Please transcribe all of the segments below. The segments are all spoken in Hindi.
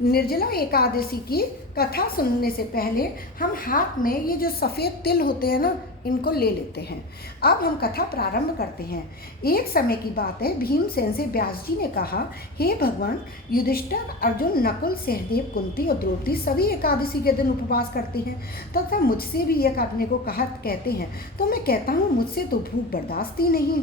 निर्जला एकादशी की कथा सुनने से पहले हम हाथ में ये जो सफ़ेद तिल होते हैं ना, इनको ले लेते हैं। अब हम कथा प्रारंभ करते हैं। एक समय की बात है, भीमसेन से व्यास जी ने कहा, हे भगवान, युधिष्ठिर, अर्जुन, नकुल, सहदेव, कुंती और द्रौपदी सभी एकादशी के दिन उपवास करते हैं तथा मुझसे भी यह करने को कहते हैं, तो मैं कहता हूँ मुझसे तो भूख बर्दाश्त ही नहीं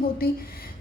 होती,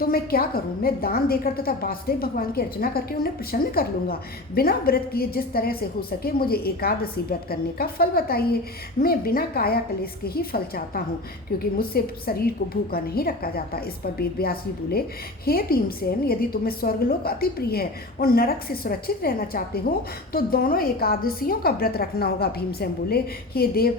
तो मैं क्या करूं? मैं दान देकर तथा वासुदेव भगवान की अर्चना करके उन्हें प्रसन्न कर लूँगा। बिना व्रत किए जिस तरह से हो सके मुझे एकादशी व्रत करने का फल बताइए। मैं बिना काया क्लेश के ही फल चाहता हूँ, क्योंकि मुझसे शरीर को भूखा नहीं रखा जाता। इस पर वेद व्यास जी बोले, हे भीमसेन, यदि तुम्हें स्वर्गलोक अति प्रिय है और नरक से सुरक्षित रहना चाहते हो तो दोनों एकादशियों का व्रत रखना होगा। भीमसेन बोले, हे देव,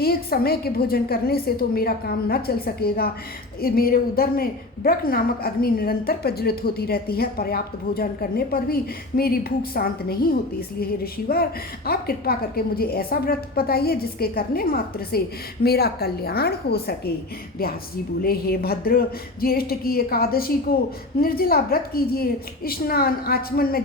एक समय के भोजन करने से तो मेरा काम न चल सकेगा। मेरे उदर में ब्रक नामक अग्नि निरंतर प्रज्वलित होती रहती है। पर्याप्त भोजन करने पर भी मेरी भूख शांत नहीं होती। इसलिए हे ऋषिवर, आप कृपा करके मुझे ऐसा व्रत बताइए जिसके करने मात्र से मेरा कल्याण हो सके। व्यास जी बोले, हे भद्र, ज्येष्ठ की एकादशी को निर्जला व्रत कीजिए। स्नान आचमन में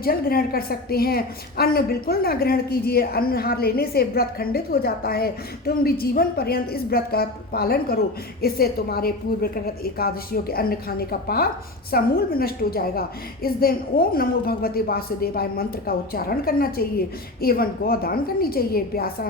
जल ग्रहण कर सकते हैं। अन्न बिल्कुल ना ग्रहण कीजिए। अन्न हार लेने से व्रत खंडित हो जाता है। तुम भी जीवन पर्यंत इस व्रत का पालन करो। इससे तुम्हारे पूर्व एकादशियों के अन्न खाने का पाप समूल नष्ट हो जाएगा। इस दिन ओम नमो भगवते वासुदेवाय मंत्र का उच्चारण करना चाहिए एवं गोदान करनी चाहिए। व्यास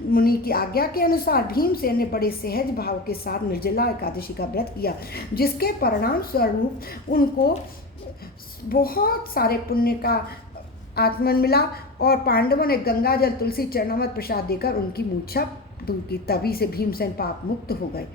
मुनि की आज्ञा के अनुसार भीमसेन ने बड़े सहज भाव के साथ निर्जला एकादशी का व्रत किया, जिसके परिणाम स्वरूप उनको बहुत सारे पुण्य का आत्मन मिला और पांडवों ने गंगा जल, तुलसी, चरणामृत प्रसाद देकर उनकी मूर्छा दूर की। तभी से भीमसेन पाप मुक्त हो गए।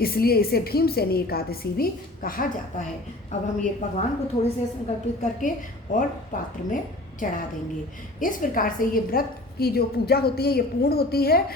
इसलिए इसे भीमसेनी एकादशी भी कहा जाता है। अब हम ये भगवान को थोड़े से संकल्पित करके और पात्र में चढ़ा देंगे। इस प्रकार से ये व्रत की जो पूजा होती है ये पूर्ण होती है।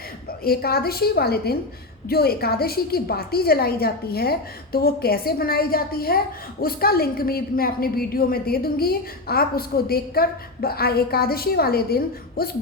एकादशी वाले दिन जो एकादशी की बाती जलाई जाती है तो वो कैसे बनाई जाती है उसका लिंक भी मैं अपने वीडियो में दे दूंगी। आप उसको देखकर एकादशी वाले दिन उस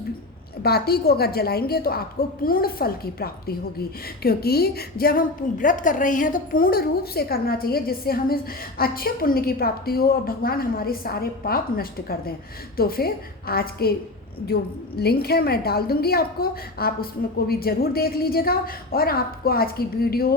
बाती को अगर जलाएंगे तो आपको पूर्ण फल की प्राप्ति होगी, क्योंकि जब हम व्रत कर रहे हैं तो पूर्ण रूप से करना चाहिए, जिससे हमें अच्छे पुण्य की प्राप्ति हो और भगवान हमारे सारे पाप नष्ट कर दें। तो फिर आज के जो लिंक है मैं डाल दूंगी आपको, आप उसमें को भी ज़रूर देख लीजिएगा। और आपको आज की वीडियो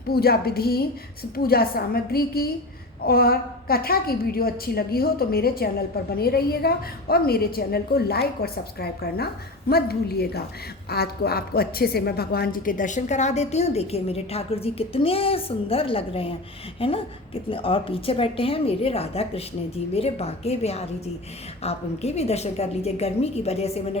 पूजा विधि, पूजा सामग्री की और कथा की वीडियो अच्छी लगी हो तो मेरे चैनल पर बने रहिएगा और मेरे चैनल को लाइक और सब्सक्राइब करना मत भूलिएगा। आज को आपको अच्छे से मैं भगवान जी के दर्शन करा देती हूँ। देखिए मेरे ठाकुर जी कितने सुंदर लग रहे हैं, है ना, कितने। और पीछे बैठे हैं मेरे राधा कृष्ण जी, मेरे बांके बिहारी जी, आप उनके भी दर्शन कर लीजिए। गर्मी की वजह से मैंने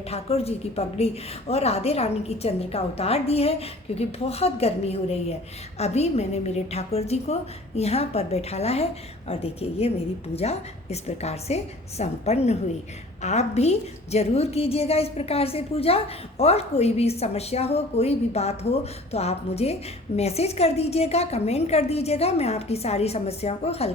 ठाकुर जी की पगड़ी और राधे रानी की चंद्रिका उतार दी है, क्योंकि बहुत गर्मी हो रही है। अभी मैंने मेरे ठाकुर जी को यहाँ पर बैठाला है और देखिए ये मेरी पूजा इस प्रकार से संपन्न हुई। आप भी जरूर कीजिएगा इस प्रकार से पूजा। और कोई भी समस्या हो, कोई भी बात हो तो आप मुझे मैसेज कर दीजिएगा, कमेंट कर दीजिएगा। मैं आपकी सारी समस्याओं को हल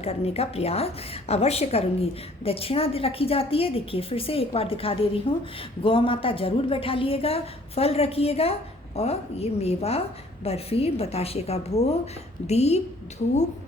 करने का प्रयास अवश्य करूँगी। दक्षिणा रखी जाती है, देखिए फिर से एक बार दिखा दे रही हूँ। गौ माता जरूर बैठा लिएगा, फल रखिएगा और ये मेवा, बर्फ़ी, बताशे का भोग, दीप, धूप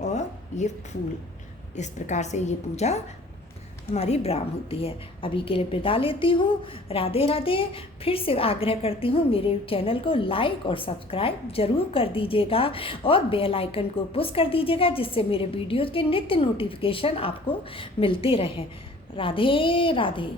और ये फूल, इस प्रकार से ये पूजा हमारी ब्राह्म होती है। अभी के लिए विदा लेती हूँ। राधे राधे। फिर से आग्रह करती हूँ मेरे चैनल को लाइक और सब्सक्राइब जरूर कर दीजिएगा और बेल आइकन को पुश कर दीजिएगा, जिससे मेरे वीडियोज़ के नित्य नोटिफिकेशन आपको मिलते रहें। राधे राधे।